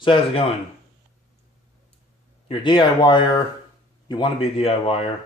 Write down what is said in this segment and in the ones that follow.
So how's it going? You're a DIYer, you want to be a DIYer,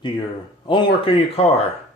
do your own work on your car.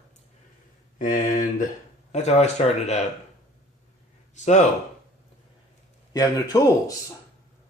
And that's how I started out. So, you have no tools.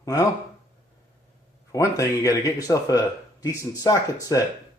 Well, for one thing, you got to get yourself a decent socket set.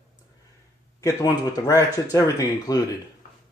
Get the ones with the ratchets, everything included.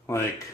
Like,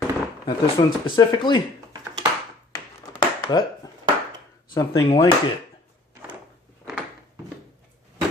not this one specifically, but something like it. You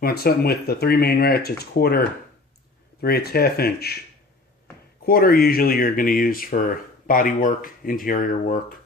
want something with the 3 main ratchets, 1/4, 3/8, 1/2 inch. 1/4 usually you're going to use for body work, interior work,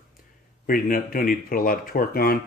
where you don't need to put a lot of torque on.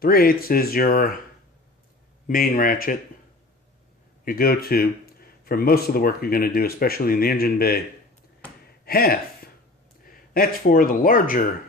3/8 is your main ratchet, your go-to for most of the work you're going to do, especially in the engine bay. 1/2, that's for the larger,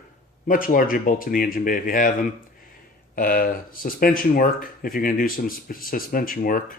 much larger bolts in the engine bay if you have them. Suspension work, if you're going to do some suspension work,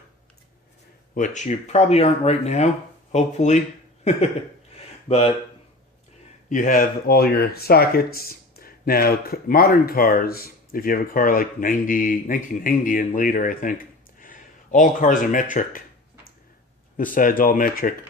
which you probably aren't right now, hopefully, but you have all your sockets. Now, modern cars, if you have a car like 1990 and later, I think, all cars are metric. This side's all metric.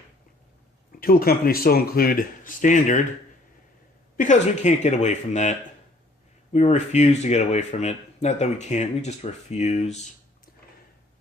Tool companies still include standard because we can't get away from that. We refuse to get away from it. Not that we can't, we just refuse.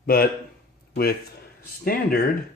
But with standard,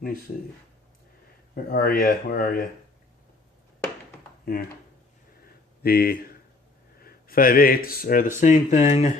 let me see. Where are you? Where are you? Here. The 5/8 are the same thing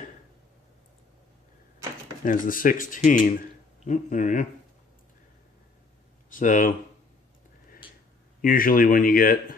as the 16. Oh, there we go. So, usually when you get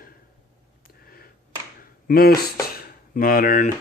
most modern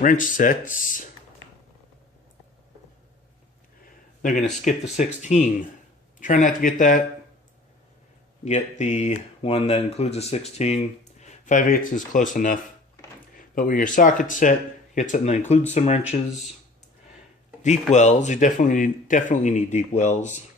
wrench sets, they're going to skip the 16. Try not to get that. Get the one that includes a 16. 5/8 is close enough. But with your socket set, get something that includes some wrenches. Deep wells, you definitely need deep wells.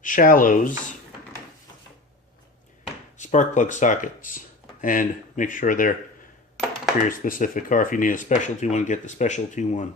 Shallows. Spark plug sockets. And make sure they're for your specific car. If you need a specialty one, get the specialty one.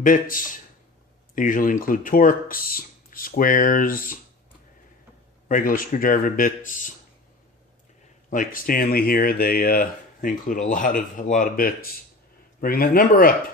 Bits, they usually include Torx, squares, regular screwdriver bits. Like Stanley here, they include a lot of bits. Bring that number up.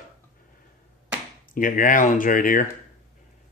You got your Allens right here.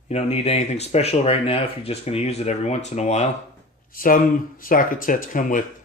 You don't need anything special right now if you're just going to use it every once in a while. Some socket sets come with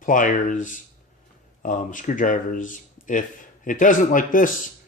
pliers, screwdrivers. If it doesn't like this,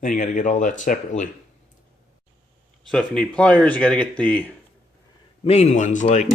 then you got to get all that separately. So if you need pliers, you got to get the main ones like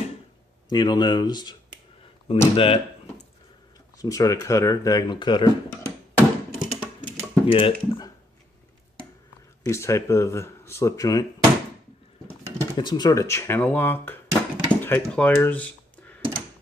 needle nosed. We'll need that. Some sort of cutter, diagonal cutter. Get these type of slip joint. Get some sort of channel lock type pliers.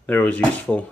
They're always useful.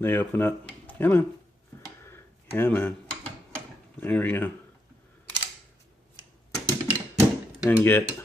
They open up. Yeah, man. Yeah, man. There we go. And get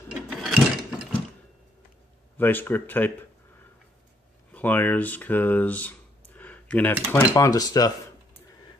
vice grip type pliers, because you're going to have to clamp onto stuff.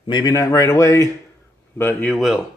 Maybe not right away, but you will.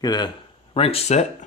Get a wrench set.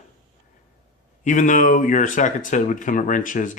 Even though your socket set would come at wrenches,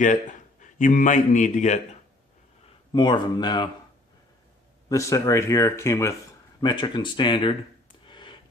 you might need to get more of them now. This set right here came with metric and standard.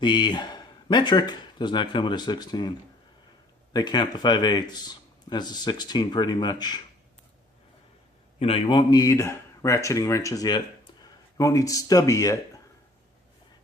The metric does not come with a 16. They count the 5/8 as a 16 pretty much. You know, you won't need ratcheting wrenches yet. You won't need stubby yet.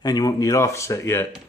And you won't need offset yet.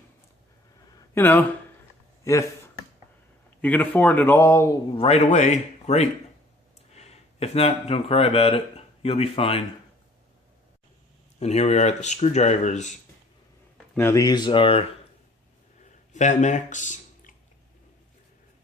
You know, if you can afford it all right away, great. If not, don't cry about it. You'll be fine. And here we are at the screwdrivers. Now these are Fatmax.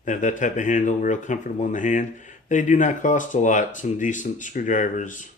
They have that type of handle, real comfortable in the hand. They do not cost a lot, some decent screwdrivers.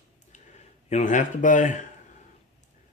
You don't have to buy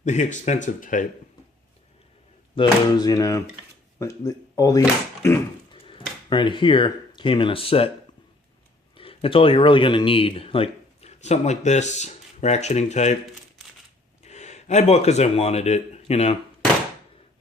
the expensive type. Those, you know, all these right here came in a set. That's all you're really going to need. Like something like this, ratcheting type. I bought because I wanted it, you know.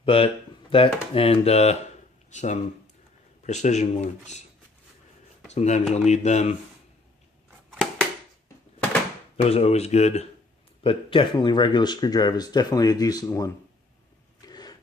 But that and some precision ones. Sometimes you'll need them. Those are always good. But definitely regular screwdrivers. Definitely a decent one.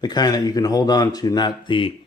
The kind that you can hold on to, not the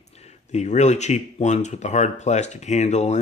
really cheap ones with the hard plastic handle.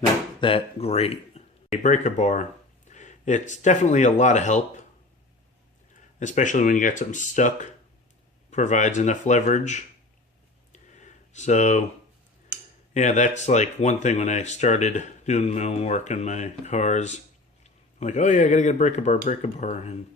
Not that great. A breaker bar. It's definitely a lot of help. Especially when you got something stuck. Provides enough leverage. So, yeah, that's like one thing when I started doing my own work on my cars. I'm like, oh yeah, I gotta get a breaker bar. And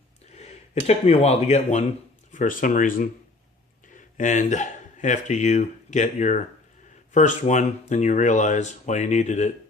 it took me a while to get one for some reason. And after you get your first one, then you realize why you needed it.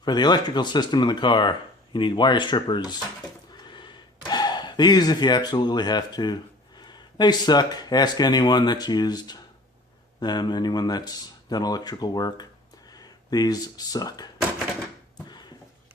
For the electrical system in the car, you need wire strippers. These, if you absolutely have to. They suck. Ask anyone that's used them, anyone that's done electrical work. These suck.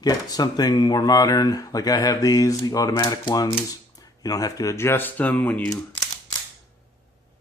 Get something more modern, like I have these, the automatic ones. You don't have to adjust them when you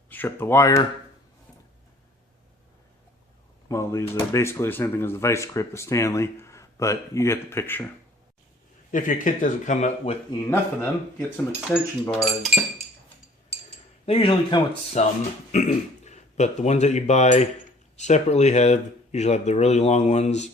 strip the wire. Well, these are basically the same thing as the vice grip, the Stanley, but you get the picture. If your kit doesn't come up with enough of them, get some extension bars. They usually come with some, but the ones that you buy separately usually have the really long ones.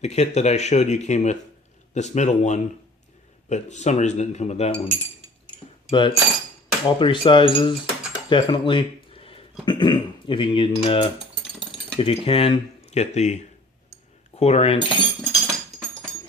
The kit that I showed you came with this middle one, but for some reason it didn't come with that one. But all three sizes, definitely. If you can get the 1/4 inch,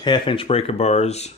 1/2 inch breaker bars,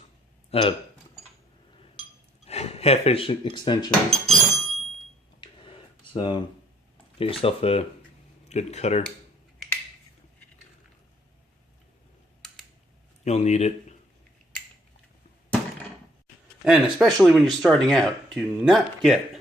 1/2 inch extensions. So get yourself a good cutter. You'll need it. And especially when you're starting out, do not get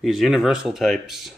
these universal types.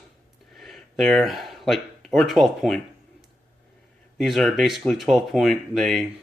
They're like, or 12 point. These are basically 12 point. They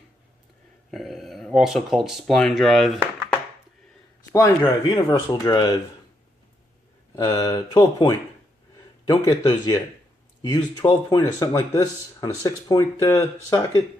are also called spline drive. Spline drive, universal drive, 12 point. Don't get those yet. Use 12 point or something like this on a 6-point socket.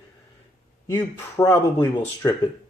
You probably will strip it.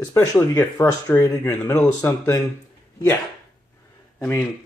Especially if you get frustrated, you're in the middle of something. Yeah. I mean,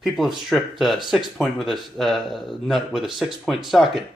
people have stripped 6-point with a nut with a 6-point socket.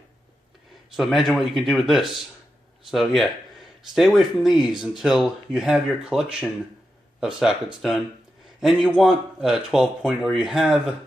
So imagine what you can do with this. So yeah, stay away from these until you have your collection of sockets done. And you want a 12-point, or you have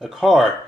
a car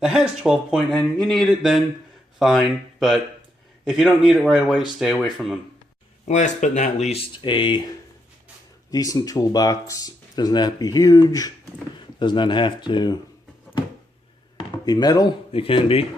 that has 12-point and you need it, then fine. But if you don't need it right away, stay away from them. Last but not least, a decent toolbox. Doesn't have to be huge. Does not have to be metal. It can be.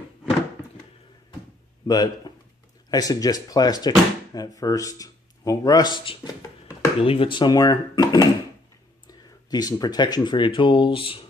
But I suggest plastic at first. Won't rust. You leave it somewhere. Decent protection for your tools.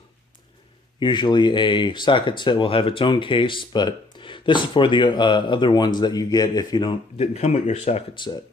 Usually a socket set will have its own case, but this is for the other ones that you get if you didn't come with your socket set.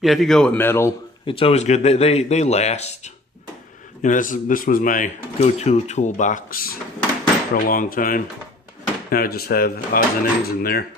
Yeah, if you go with metal, it's always good. They last. You know, this was my go-to toolbox for a long time. Now I just have odds and ends in there.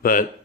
But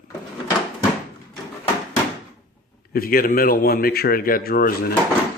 if you get a metal one, make sure it got drawers in it,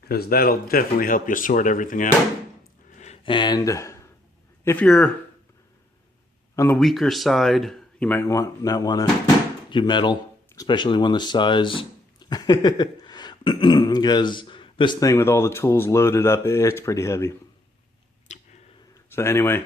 because that'll definitely help you sort everything out. And if you're on the weaker side, you might not want to do metal, especially one this size, because this thing with all the tools loaded up, it's pretty heavy. So anyway,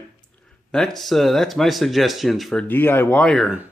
that's my suggestions for DIYer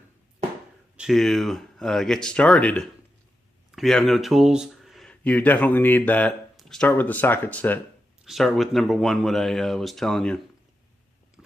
to get started. If you have no tools, you definitely need that. Start with the socket set. Start with number 1, what I was telling you.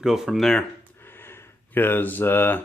Go from there, because you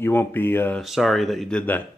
won't be sorry that you did that.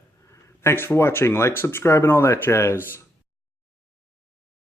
Thanks for watching. Like, subscribe, and all that jazz.